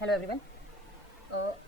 Hello everyone.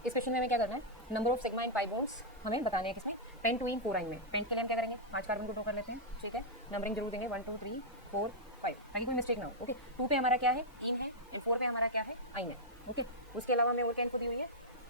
इस question में हमें क्या करना है, number of sigma in pi bonds हमें बताने हैं किसमें, पेंट टू इन 4 आइन में। पेंट के लिए हम क्या करेंगे, 5 कार्बन को ड्रॉ कर लेते हैं, ठीक है। नंबरिंग जरूर देंगे 1 2 3 4 5 ताकि कोई मिस्टेक ना हो। ओके, 2 पे हमारा क्या है, इन है, एंड 4 पे हमारा क्या है, आइन है। ओके, उसके अलावा हमें और क्या इन्फो दी हुई है,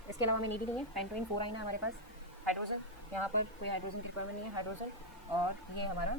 इसके अलावा हमें नीड नहीं है। पेंट टू इन 4 आइन है हमारे पास, हाइड्रोजन, यहाँ पर कोई हाइड्रोजन की रिक्वायरमेंट नहीं है, हाइड्रोजन और ये हमारा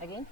अगेन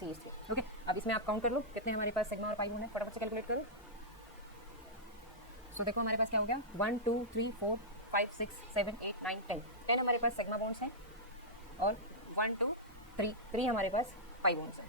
CH3। ओके, अब इसमें आप काउंट कर लो कितने हमारे पास सिग्मा और पाई बॉन्ड है, फटाफट से कैलकुलेट करो। तो देखो हमारे पास क्या हो गया, 1 2 3 4 5 6 7 8 9 10 10 हमारे पास सिग्मा बॉन्ड्स हैं और 1 2 3 हमारे पास पाई बॉन्ड्स हैं।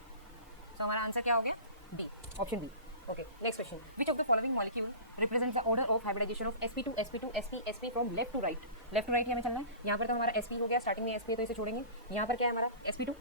सो हमारा आंसर क्या हो गया, B, option B. Okay, next question, which of the following molecule represents the order of hybridization of sp2 sp2 sp sp from left to right. Left to right हमें चलना है, यहाँ पर तो हमारा sp हो गया, स्टार्टिंग में sp है तो इसे छोड़ेंगे। यहाँ पर क्या है हमारा sp2,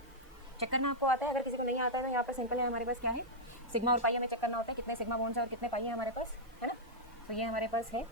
चेक करना आपको आता है, अगर किसी को नहीं आता है तो यहाँ पर सिंपल है, हमारे पास क्या है, सिग्मा और पाई हमें चेक करना होता है, कितने सिग्मा बॉन्ड्स है और कितने पाई है हमारे पास, है ना। तो ये हमारे पास है,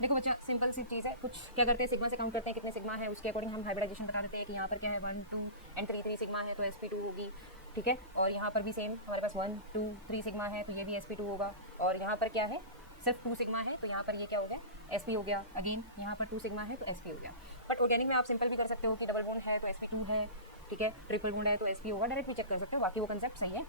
देखो बच्चा सिंपल सी चीज़ है, कुछ क्या करते हैं, सिग्मा से काउंट करते हैं कितने सिग्मा है, उसके अकॉर्डिंग हम हाइब्रिडाइजेशन बता देते हैं कि यहाँ पर क्या है 1 2 एंड 3 सिग्मा है तो sp2 होगी, ठीक है। और यहाँ पर भी सेम हमारे पास 1 2 3 सिग्मा है तो ये भी sp2 होगा। और यहाँ पर क्या है, सिर्फ 2 सिग्मा है तो यहाँ पर ये क्या हो गया, sp हो गया। अगेन यहाँ पर 2 सिग्मा है तो sp हो गया। बट ऑर्गेनिक में आप सिंपल भी कर सकते हो कि डबल बॉन्ड है तो sp2 है, ठीक है, ट्रिपल बॉन्ड है तो sp होगा, डायरेक्ट भी चेक कर सकते हो, बाकी वो कंसेप्ट सही है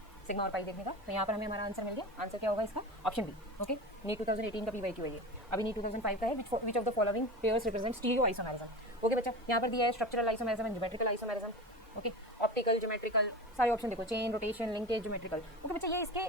सिग्मा और पाई देखने का। तो यहाँ पर हमें हमारा आंसर मिल गया, आंसर क्या होगा इसका, ऑप्शन बी। ओके, नीट 2018 का PYQ है ये, अभी नीट 2005 का है। Which of the following pairs represent stereo isomerism. Okay बच्चा, यहाँ पर दिया है structural isomerism and geometrical isomerism. Okay, optical, geometrical, सारे ऑप्शन देखो, chain, rotation, linkage, geometrical. Okay बच्चा, ये इसके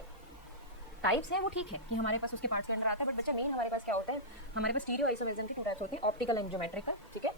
टाइप्स है वो ठीक है कि हमारे पास उसके पार्ट्स के अंदर आता है, बट बच्चा मेन हमारे पास क्या होता है, हमारे पास स्टीरियो आइसोमेरिज्म की 2 टाइप्स होती है, ऑप्टिकल एंड ज्योमेट्रिकल, ठीक है।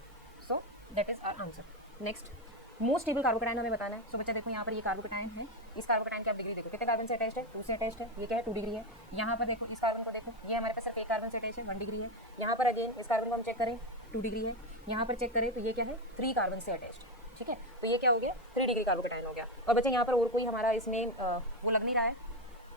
So that is our answer. Next, most stable carbocation हमें बताना है। सो बच्चा देखो यहाँ पर ये कार्बोकैटायन है, इस कार्बोकैटायन की आप डिग्री देखो, कितने कार्बन से अटैच्ड है, 2 से अटैच्ड है, ये क्या है 2 डिग्री है। यहाँ पर देखो इस कार्बन को देखो, ये हमारे पास सिर्फ एक कार्बन से अटैच है, 1 डिग्री है। यहाँ पर अगेन इस कार्बन को हम चेक करें 2 डिग्री है। यहाँ पर चेक करें तो ये क्या है 3 कार्बन से अटैच्ड, ठीक है। तो ये क्या हो गया 3 डिग्री कार्बोकैटायन हो गया। और बच्चा यहाँ पर और कोई हमारा इसमें वो लग नहीं रहा है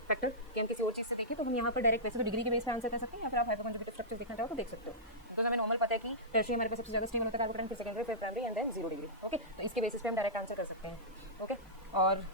फैक्टर कि हम किसी और चीज़ से देखें, तो हम यहाँ पर डायरेक्ट वैसे तो डिग्री के बेस पे आंसर कर सकते हैं, या फिर आप हाइपोकॉन्जुगेटिव स्ट्रक्चर देखना चाहो तो देख सकते हो। बिकॉज हमें नॉर्मल पता है कि टर्शियरी हमारे पास सबसे ज़्यादा स्टेबल होता है कार्बोकैटायन, फिर सेकेंडरी, फिर primary and then 0 degree. Okay, तो इसके बेसिस पे हम डायरेक्ट आंसर कर सकते हैं। ओके, और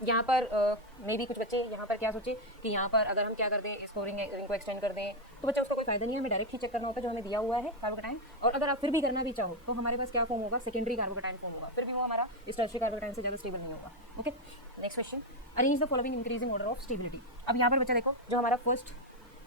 यहाँ पर मे भी कुछ बच्चे यहाँ पर क्या सोचे कि यहाँ पर अगर हम क्या कर दें, इसको रिंग को एक्सटेंड कर दें, तो बच्चा उसका कोई फायदा नहीं है, हमें डायरेक्ट ही चेक करना होता है जो हमें दिया हुआ है कार्बोकैटायन। और अगर आप फिर भी करना भी चाहो तो हमारे पास क्या फॉर्म होगा, सेकेंडरी कार्बोकैटायन फॉर्म होगा, फिर भी वो हमारा इस टर्शियरी कार्बोकैटायन से ज़्यादा स्टेबल नहीं होगा। Okay, next question, arrange the following increasing order of stability. अब यहाँ पर बच्चा देखो जो हमारा फर्स्ट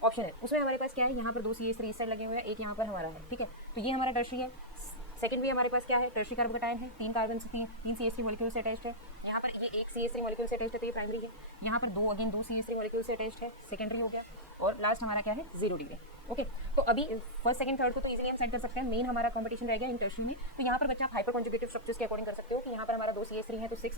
ऑप्शन है उसमें हमारे पास क्या है, यहाँ पर 2 CH3 इस साइड लगे हुए हैं, एक यहाँ पर हमारा है, ठीक है। तो ये हमारा टर्शियरी है। सेकंड भी हमारे पास क्या है, टर्शियरी कार्बोकैटायन है, 3 कार्बन से 3 CH3 मॉलिक्यूल से अटैच्ड है। यहाँ पर ये एक CH3 मॉलिक्यूल से अटैच्ड है तो ये प्राइमरी है। यहाँ पर 2 CH3 मॉलिक्यूल से अटैच्ड है, सेकेंडरी हो गया। और लास्ट हमारा क्या है 0 डिग्री। ओके, तो अभी फर्स्ट सेकंड थर्ड को तो इजीली हम सेट कर सकते हैं, मेन हमारा कंपटीशन रह गया इन टर्शियरी में। तो यहाँ पर बच्चा आप हाइपर कॉन्जुगेटिव स्ट्रक्चर्स के अकॉर्डिंग कर सकते हो कि यहाँ पर हमारा 2 CH3 है तो 6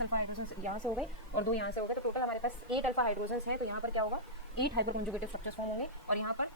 अल्फा हाइड्रोजन यहाँ से हो गए और 2 यहाँ से हो गए, तो टोटल हमारे पास 8 अल्फा हाइड्रोजन है। तो यहाँ पर क्या होगा 8 हाइपर कॉन्जुगेटिव स्ट्रक्चर्स फॉर्म होंगे। और यहाँ पर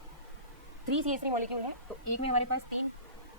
3 CH3 मॉलिक्यूल है तो एक में हमारे पास 3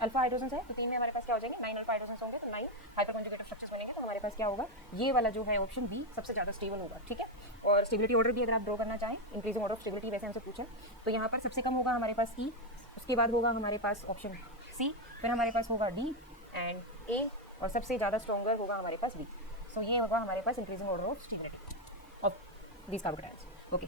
अल्फा हाइड्रोजन है, तो 3 में हमारे पास क्या हो जाएंगे 9 अल्फा हाइड्रोजन होंगे, तो 9 हाइपर कॉन्जुगेटिव स्ट्रक्चर्स बनेंगे। तो हमारे पास क्या होगा, ये वाला जो है ऑप्शन बी सबसे ज़्यादा स्टेबल होगा, ठीक है। और स्टेबिलिटी ऑर्डर भी अगर आप ड्रॉ करना चाहें, इंक्रीजिंग ऑर्डर ऑफ स्टेबिलिटी वैसे हमसे पूछा, तो यहाँ पर सबसे कम होगा हमारे पास ई, उसके बाद होगा हमारे पास ऑप्शन सी, फिर हमारे पास होगा डी एंड ए, और सबसे ज़्यादा स्ट्रॉन्गर होगा हमारे पास बी। सो ये होगा हमारे पास increasing order of stability of these carbocations. Okay,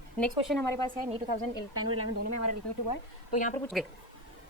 next question हमारे पास है, नीट 2010 और 11 दोनों में हमारा रिपीट हुआ है। तो यहाँ पर कुछ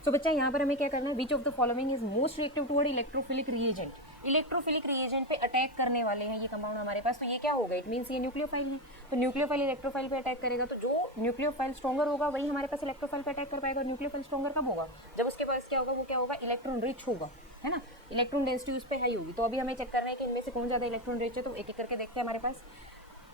तो बच्चा यहाँ पर हमें क्या करना है, which of the following is most reactive toward electrophilic reagent. Electrophilic reagent पे अटैक करने वाले हैं ये कंपाउंड हमारे पास, तो ये क्या होगा, इट मीन्स ये न्यूक्लियोफाइल है। तो न्यूक्लियोफाइल इलेक्ट्रोफाइल पे अटैक करेगा, तो जो न्यूक्लियोफाइल स्ट्रॉन्गर होगा वही हमारे पास इलेक्ट्रोफाइल पे अटैक कर पाएगा। और न्यूक्लियोफाइल स्ट्रॉन्गर कब होगा, जब उसके पास क्या होगा, वो क्या होगा, इलेक्ट्रॉन रिच होगा, है ना, इलेक्ट्रॉन डेंसिटी उस पर हाई होगी। तो अभी हमें चेक करना है कि इनमें से कौन ज़्यादा इलेक्ट्रॉन रिच है, तो एक एक करके देखते हैं हमारे पास।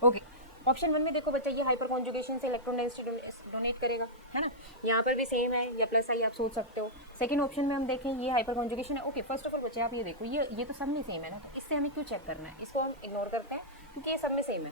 ओके, ऑप्शन 1 में देखो बच्चा ये हाइपर कॉन्जुगेशन से इलेक्ट्रॉन डेंसिटी डोनेट करेगा, है ना, यहाँ पर भी सेम है या प्लस आई आप सोच सकते हो। सेकंड ऑप्शन में हम देखें ये हाइपर कॉन्जुगेशन है। ओके, फर्स्ट ऑफ ऑल बच्चे आप ये देखो, ये तो सब में सेम है ना, तो इससे हमें क्यों चेक करना है, इसको हम इग्नोर करते हैं क्योंकि ये सब में सेम है।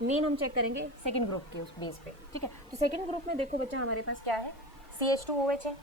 मेन हम चेक करेंगे सेकेंड ग्रुप के उस बेस पे, ठीक है। तो सेकेंड ग्रुप में देखो बच्चा हमारे पास क्या है, CH2OH है।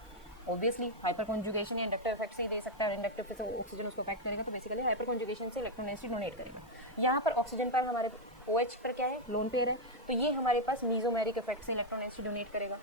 ऑब्वियसली हाइपर कॉन्जुगेशन या इंडक्टिव इफेक्ट से ही दे सकता है, और इंडक्टिव से ऑक्सीजन उसको पैक करेगा, तो बेसिकली हाइपर कॉन्जुगेशन से इलेक्ट्रॉन डेंसिटी डोनेट करेगा। यहाँ पर ऑक्सीजन पर हमारे OH पर क्या है, लोन पेयर है, तो ये हमारे पास मीजोमेरिक इफेक्ट से इलेक्ट्रॉन डेंसिटी डोनेट करेगा।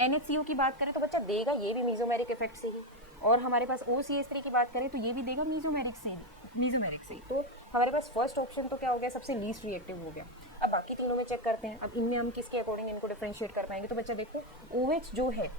NHCO की बात करें तो बच्चा देगा ये भी मीजोमेरिक इफेक्ट से ही, और हमारे पास OCH3 की बात करें तो ये भी देगा मीजोमेरिक से ही। तो हमारे पास फर्स्ट ऑप्शन तो क्या हो गया, सबसे लीस्ट रिएक्टिव हो गया। अब बाकी तीनों में चेक करते हैं, अब इनमें हम किसके अकॉर्डिंग इनको डिफ्रेंशिएट कर पाएंगे। तो बच्चा देखो OH जो है,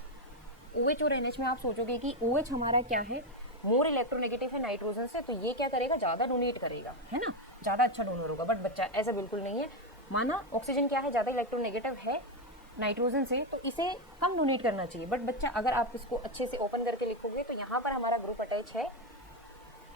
OH और NH में आप सोचोगे कि OH हमारा क्या है, मोर इलेक्ट्रोनेगेटिव है नाइट्रोजन से, तो ये क्या करेगा, ज़्यादा डोनेट करेगा, है ना, ज़्यादा अच्छा डोनर होगा। बट बच्चा ऐसा बिल्कुल नहीं है। माना ऑक्सीजन क्या है, ज़्यादा इलेक्ट्रोनेगेटिव है नाइट्रोजन से, तो इसे कम डोनेट करना चाहिए। बट बच्चा अगर आप इसको अच्छे से ओपन करके लिखोगे तो यहाँ पर हमारा ग्रुप अटैच है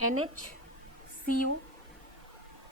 NHCO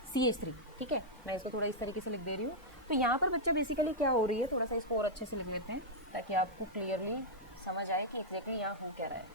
CH3, ठीक है। मैं इसको थोड़ा इस तरीके से लिख दे रही हूँ। तो यहाँ पर बच्चे बेसिकली क्या हो रही है, थोड़ा सा इसको और अच्छे से लिख लेते हैं ताकि आपको क्लियरली समझ आए कि एग्जैक्टली यहाँ हो क्या रहा है।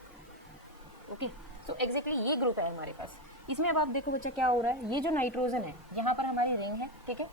ओके, सो एग्जैक्टली ये ग्रुप है हमारे पास। इसमें अब आप देखो बच्चा क्या हो रहा है, ये जो नाइट्रोजन है यहाँ पर हमारी रिंग है, ठीक है,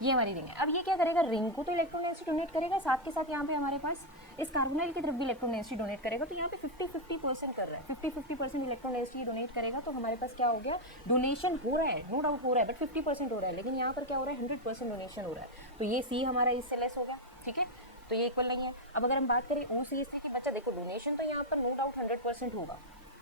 ये हमारी रिंग है। अब ये क्या करेगा, रिंग को तो इलेक्ट्रॉन डेंसिटी डोनेट करेगा, साथ के साथ यहाँ पे हमारे पास इस कार्बोनाइल की तरफ भी इलेक्ट्रॉन डेंसिटी डोनेट करेगा। तो यहाँ पे 50-50% कर रहा है, 50-50% इलेक्ट्रॉन डेंसिटी डोनेट करेगा। तो हमारे पास क्या हो गया, डोनेशन हो रहा है, नो डाउट हो रहा है, बट 50% हो रहा है। लेकिन यहाँ पर क्या हो रहा है, 100% डोनेशन हो रहा है। तो ये सी हमारा इससे लेस होगा, ठीक है, तो ये इक्वल नहीं है। अब अगर हम बात करें OCH3 की, बच्चा देखो डोनेशन तो यहाँ पर नो डाउट 100% होगा,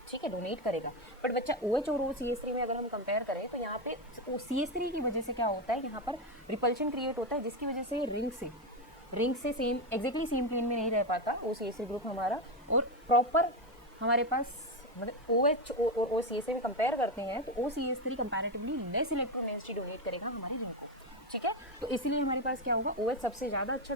ठीक है, डोनेट करेगा। बट बच्चा OH और OCH3 में अगर हम कंपेयर करें तो यहाँ पे CH3 की वजह से क्या होता है, यहाँ पर रिपल्शन क्रिएट होता है, जिसकी वजह से रिंग से सेम एग्जैक्टली सेम प्लेन में नहीं रह पाता OCH3 ग्रुप हमारा। और प्रॉपर हमारे पास मतलब OH और OCH3 में कंपेयर करते हैं तो OCH3 comparatively less electron density donate करेगा हमारी रिंग को, ठीक है। तो इसीलिए हमारे पास क्या होगा, OH सबसे ज़्यादा अच्छा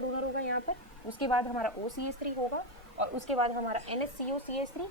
डोनर होगा यहाँ पर, उसके बाद हमारा OCH3 होगा, और उसके बाद हमारा NHCO CH3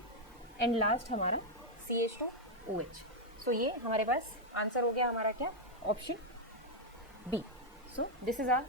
एंड लास्ट हमारा CH2OH। सो ये हमारे पास आंसर हो गया हमारा क्या, option B. So this is our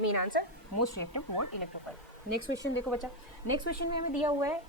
main answer, most reactive mode electrophile. Next question देखो बच्चा, नेक्स्ट क्वेश्चन में हमें दिया हुआ है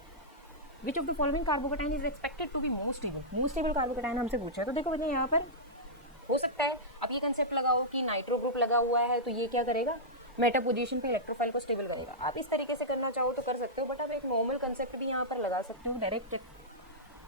which of the following carbocation is expected to be most stable carbocation हमसे पूछा है। तो देखो बच्चा यहाँ पर हो सकता है अब ये कंसेप्ट लगाओ कि नाइट्रो ग्रुप लगा हुआ है तो ये क्या करेगा, मेटा पोजीशन पे इलेक्ट्रोफाइल को स्टेबल करेगा। आप इस तरीके से करना चाहो तो कर सकते हो, बट आप एक नॉर्मल कंसेप्ट भी यहाँ पर लगा सकते हो डायरेक्ट।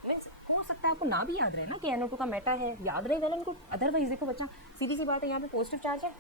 मीन्स हो सकता है आपको ना भी याद रहे ना कि NO2 का मेटा है, याद रहेगा ना इनको। अदरवाइज देखो बच्चा सीधी सी बात है, यहाँ पे पॉजिटिव चार्ज है,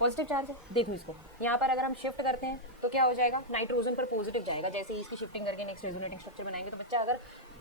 पॉजिटिव चार्ज है, देखो इसको यहाँ पर अगर हम शिफ्ट करते हैं तो क्या हो जाएगा, नाइट्रोजन पर पॉजिटिव जाएगा। जैसे ही इसकी शिफ्टिंग करके नेक्स्ट रेजोनेटिंग स्ट्रक्चर बनाएंगे तो बच्चा अगर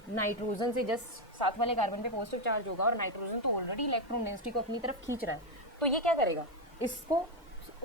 नाइट्रोजन से जस्ट साथ वाले कार्बन पे पॉजिटिव चार्ज होगा और नाइट्रोजन तो ऑलरेडी इलेक्ट्रॉन डेंसिटी को अपनी तरफ खींच रहा है, तो ये क्या करेगा, इसको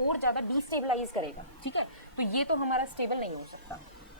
और ज़्यादा डिस्टेबलाइज करेगा, ठीक है। तो ये तो हमारा स्टेबल नहीं हो सकता।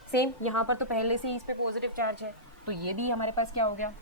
सेम यहाँ पर तो पहले से ही इस पर पॉजिटिव चार्ज है, तो ये भी हमारे पास क्या हो गया,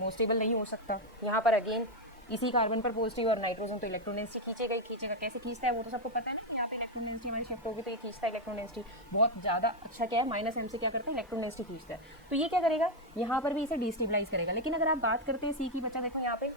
मोस्ट स्टेबल नहीं हो सकता। यहाँ पर अगेन इसी कार्बन पर पॉजिटिव और नाइट्रोजन तो इलेक्ट्रॉन डेंसिटी खींचेगा ही खींचेगा। कैसे खींचता है वो तो सबको पता है ना, यहाँ पे इलेक्ट्रॉन डेंसिटी हमारी शिफ्ट होगी तो ये खींचता है इलेक्ट्रॉन डेंसिटी बहुत ज़्यादा अच्छा क्या है, -m से क्या करता है, इलेक्ट्रॉन डेंसिटी खींचता है। तो ये क्या करेगा, यहाँ पर भी इसे डिस्टेबलाइज करेगा। लेकिन अगर आप बात करते हैं सी की, बच्चा देखो यहाँ पे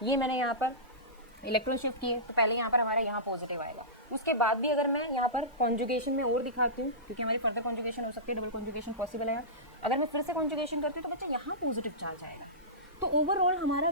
ये मैंने यहाँ पर इलेक्ट्रॉन शिफ्ट किए तो पहले यहाँ पर हमारा यहाँ पॉजिटिव आएगा, उसके बाद भी अगर मैं यहाँ पर कॉन्जुगेशन में और दिखाती हूँ क्योंकि हमारी फर्दर कॉन्जुगेशन हो सकती है, डबल कॉन्जुगेशन पॉसिबल है। अगर मैं फिर से कॉन्जुगेशन करती हूँ तो बच्चा यहाँ पॉजिटिव चार्ज आएगा। तो ओवरऑल हमारा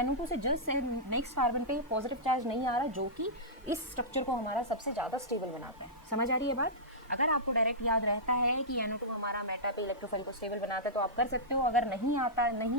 NO2 से जस्ट नेक्स्ट कार्बन पे पॉजिटिव चार्ज नहीं आ रहा, जो कि इस स्ट्रक्चर को हमारा सबसे ज़्यादा स्टेबल बनाता है। समझ आ रही है बात। अगर आपको डायरेक्ट याद रहता है कि NO2 हमारा मेटा पे इलेक्ट्रोफाइल को स्टेबल बनाता है तो आप कर सकते हो। अगर नहीं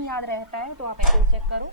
याद रहता है तो आप ऐसे चेक करो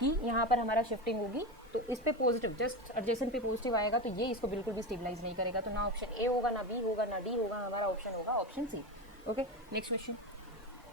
कि यहाँ पर हमारा शिफ्टिंग होगी तो इस पे पॉजिटिव जस्ट एडजेसेंट पे पॉजिटिव आएगा, तो ये इसको बिल्कुल भी स्टेबलाइज नहीं करेगा। तो ना ऑप्शन ए होगा, ना बी होगा, ना डी होगा, हमारा ऑप्शन होगा option C. Okay, next question,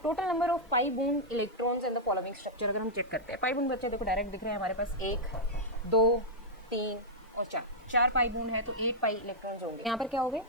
total number of pi bond electrons इन द फॉलोइंग स्ट्रक्चर। अगर हम चेक करते हैं पाई बॉन्ड, बच्चे देखो डायरेक्ट दिख रहे हैं हमारे पास 1 2 3 और 4 पाई बॉन्ड है तो 8 पाई इलेक्ट्रॉन्स होंगे। यहाँ पर क्या हो गए,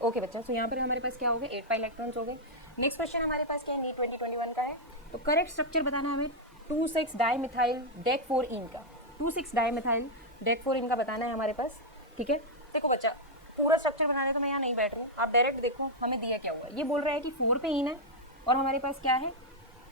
ओके बच्चा, तो यहाँ पर हमारे पास क्या हो गए, 8 पाई इलेक्ट्रॉन्स हो गए। नेक्स्ट क्वेश्चन हमारे पास क्या है, नीट 2021 का है। तो करेक्ट स्ट्रक्चर बताना हमें 2,6 डाइमिथाइल डेक 4 इन का, 2,6 डाइमिथाइल डेक 4 इन का बताना है हमारे पास, ठीक है। देखो बच्चा पूरा स्ट्रक्चर बनाने तो मैं यहाँ नहीं बैठ रहा हूँ, आप डायरेक्ट देखो हमें दिया क्या हुआ है। ये बोल रहा है कि 4 पे इन है और हमारे पास क्या है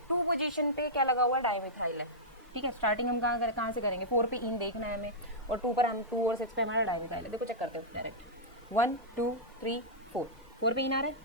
2 पोजीशन पे क्या लगा हुआ है, डाइमिथाइल है, ठीक है। स्टार्टिंग हम कहाँ से करेंगे, 4 पे इन देखना है हमें और 2 पर हम 2 और 6 पे हमारा डाइमिथाइल है। देखो चेक करते हैं डायरेक्ट 1 2 3 4 पे इन आ रहा है,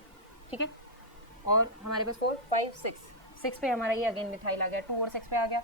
ठीक है। और हमारे पास 4 5 6 पे हमारा ये अगेन मिथाइल आ गया, 2 और 6 पे आ गया,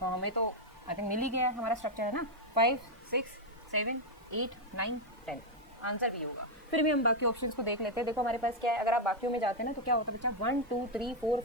तो हमें तो आई थिंक मिल ही गया हमारा स्ट्रक्चर है ना, 5 6 7 8 9 10 आंसर भी होगा। फिर भी हम बाकी ऑप्शंस को देख लेते हैं। देखो हमारे पास क्या है, अगर आप बाकियों में जाते हैं ना तो क्या होता है बच्चा, 1 2 3 4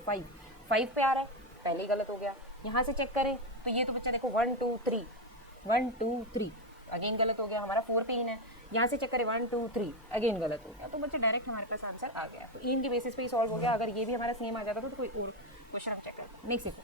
5 पे आ रहा है, पहले ही गलत हो गया। यहाँ से चेक करें तो ये तो बच्चा देखो 1 2 3 अगेन गलत हो गया, हमारा 4 पे इन है। यहाँ से चेक करें 1 2 3 अगेन गलत हो गया, तो बच्चे डायरेक्ट हमारे पास आंसर आ गया। तो इन के बेसिस पे ही सॉल्व हो गया। अगर ये भी हमारा सेम आ जाता तो कोई और क्वेश्चन हम चेक करें। नेक्स्ट देखो,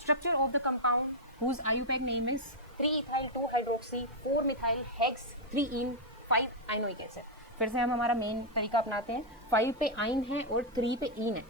structure of the compound whose IUPAC name is 3-ethyl-2-hydroxy 4-methyl-hex 3-ene 5 ynoic acid. फिर से हम हमारा मेन तरीका अपनाते हैं। 5 पे आइन है और 3 पे इन है।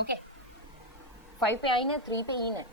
ओके, 5 पे आइन है, 3 पे इन है,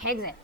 हेक्स है।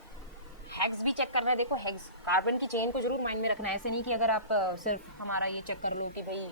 हेक्स भी चेक करना है। देखो हेक्स कार्बन की चेन को जरूर माइंड में रखना है। ऐसे नहीं कि अगर आप सिर्फ हमारा ये चेक कर लो कि भाई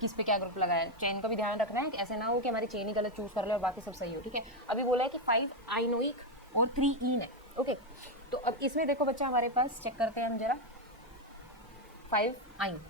किस पे क्या ग्रुप लगा है, चेन का भी ध्यान रखना है। ऐसे ना हो कि हमारी चेन ही गलत चूज कर ले और बाकी सब सही हो। ठीक है, अभी बोला है कि 5 आइनोइक और 3 इन है। ओके, तो अब इसमें देखो बच्चा हमारे पास चेक करते हैं हम जरा। 5 आइन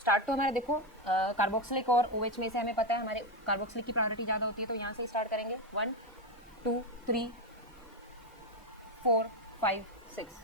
स्टार्ट तो हमारे देखो कार्बोक्सिलिक और OH में से हमें पता है हमारे कार्बोक्सिलिक की प्रायोरिटी ज़्यादा होती है, तो यहाँ से स्टार्ट करेंगे 1 2 3 4 5 6,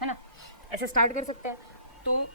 है ना, ऐसे स्टार्ट कर सकते हैं। तो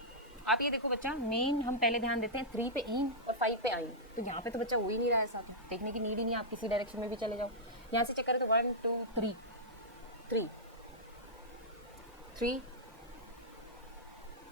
आप ये देखो बच्चा, मेन हम पहले ध्यान देते हैं 3 पे इन और 5 पे आइन। तो यहाँ पे तो बच्चा हो ही नहीं रहा है, साथ देखने की नीड ही नहीं, आप किसी डायरेक्शन में भी चले जाओ। यहाँ से चेक करें तो 1 2 3 3 3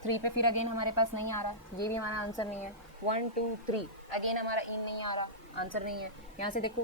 3 पे फिर अगेन हमारे पास नहीं आ रहा, ये भी हमारा आंसर नहीं है। 1 2 3 अगेन हमारा इन नहीं आ रहा, आंसर नहीं है। यहाँ से देखो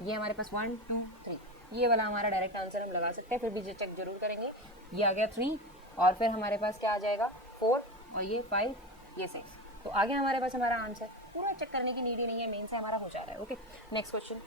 ये हमारे पास 1 2 3, ये वाला हमारा डायरेक्ट आंसर हम लगा सकते हैं, फिर भी ये चेक जरूर करेंगे। ये आ गया 3 और फिर हमारे पास क्या आ जाएगा 4 और ये 5 ये 6, तो आगे हमारे पास हमारा आंसर। पूरा चेक करने की नीड ही नहीं है, मेन से हमारा हो जा रहा है। Okay, next question,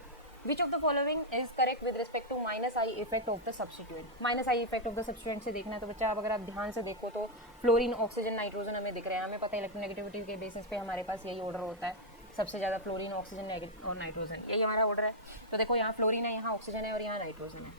Which of the following is correct with respect to minus I effect of the substituent? Minus I effect of the substituent से देखना है तो बच्चा, अब अगर आप ध्यान से देखो तो फ्लोरीन, ऑक्सीजन, नाइट्रोजन हमें दिख रहे हैं। हमें पता है इलेक्ट्रोनेगेटिविटी के बेसिस पे हमारे पास यही ऑर्डर होता है, सबसे ज़्यादा फ्लोरीन, ऑक्सीजन और नाइट्रोजन, यही हमारा ऑर्डर है। तो देखो यहाँ फ्लोरीन है, यहाँ ऑक्सीजन है और यहाँ नाइट्रोजन है।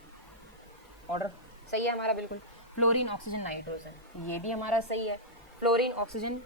ऑर्डर सही है हमारा बिल्कुल, फ्लोरीन, ऑक्सीजन, नाइट्रोजन, ये भी हमारा सही है, फ्लोरीन, ऑक्सीजन।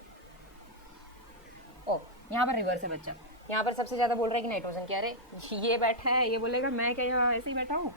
ओ यहाँ पर रिवर्स है बच्चा, यहाँ पर सबसे ज़्यादा बोल रहा है कि नाइट्रोजन की, अरे ये बैठा है, ये बोलेगा मैं क्या यहाँ ऐसे ही बैठा हूँ।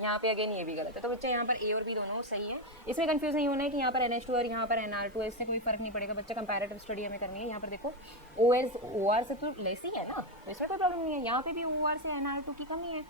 यहाँ पे अगेन ये भी गलत है। तो बच्चा यहाँ पर ए और बी दोनों सही है। इसमें कंफ्यूज नहीं होना है कि यहाँ पर NH2 और यहाँ पर NR2, इससे कोई फर्क नहीं पड़ेगा बच्चा, कंपैरेटिव स्टडी हमें करनी है। यहाँ पर देखो OR से तो लेस ही है ना, तो इसमें कोई प्रॉब्लम नहीं है। यहाँ पे भी OR से NR2 की कमी है,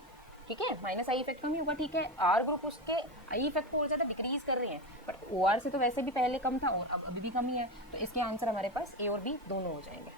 ठीक है, माइनस आई इफेक्ट कम ही होगा, ठीक है। आर ग्रुप उसके आई इफेक्ट को और ज़्यादा डिक्रीज कर रहे हैं, बट OR से तो वैसे भी पहले कम था और अब अभी भी कमी है, तो इसके आंसर हमारे पास ए और बी दोनों हो जाएंगे,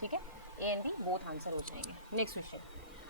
ठीक है, A and B both answer हो जाएंगे। नेक्स्ट क्वेश्चन,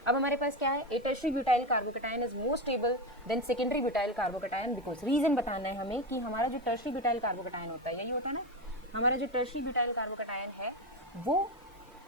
अब हमारे पास क्या है, a tertiary butyl carbocation is more stable than secondary butyl carbocation because, reason बताना है हमें कि हमारा जो टर्शियरी ब्यूटाइल कार्बोकैटायन होता है, यही होता है ना, हमारा जो टर्शियरी ब्यूटाइल कार्बोकैटायन है वो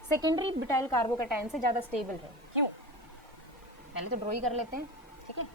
सेकेंडरी ब्यूटाइल कार्बोकैटायन से ज़्यादा स्टेबल है। क्यों, पहले तो ड्रॉ ही कर लेते हैं, ठीक है।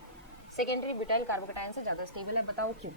सेकेंडरी ब्यूटाइल कार्बोकैटायन से ज़्यादा स्टेबल है, बताओ क्यों।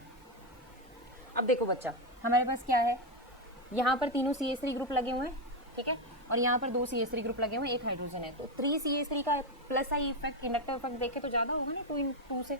अब देखो बच्चा, हमारे पास क्या है, यहाँ पर तीनों CH3 ग्रुप लगे हुए हैं, ठीक है, और यहाँ पर 2 CH3 ग्रुप लगे हुए हैं, एक हाइड्रोजन है, तो 3 CH3 का plus I effect, inductive effect देखे तो ज़्यादा होगा ना 2 से।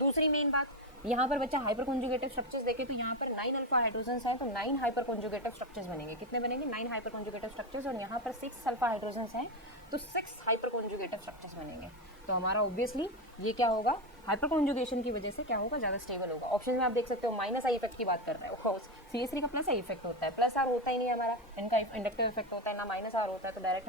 दूसरी मेन बात, यहाँ पर बच्चा हाइपर कॉन्जुगेटिव स्ट्रक्चर्स देखे तो यहाँ पर 9 अल्फा हाइड्रोजन्स हैं, तो 9 हाइपर कॉन्जुगेटिव स्ट्रक्चर्स बनेंगे। कितने बनेंगे, 9 हाइपर कॉन्जुगेटिव स्ट्रक्चर्स, और यहाँ पर 6 अल्फा हाइड्रोजन्स हैं, तो 6 हाइपर कॉन्जुगेटिव स्ट्रक्चर्स बनेंगे। तो हमारा ऑब्वियसली ये क्या होगा, हाइपर कॉन्जुगेशन की वजह से क्या होगा, ज़्यादा स्टेबल होगा। ऑप्शन में आप देख सकते हो माइनस आई इफेक्ट की बात कर रहा है, CH3 का प्लस आई इफेक्ट होता है, प्लस आर होता ही नहीं हमारा, इनका इंडक्टिव इफेक्ट होता है, ना माइनस आर होता है, तो डायरेक्ट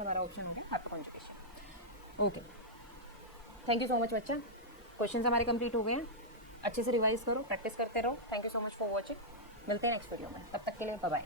हमारा ऑप्शन हो गया hyper conjugation. Okay, thank you so much बच्चा, क्वेश्चन हमारे कंप्लीट हो गए हैं। अच्छे से रिवाइज करो, प्रैक्टिस करते रहो। Thank you so much for watching, मिलते हैं नेक्स्ट वीडियो में, तब तक के लिए बाय बाय।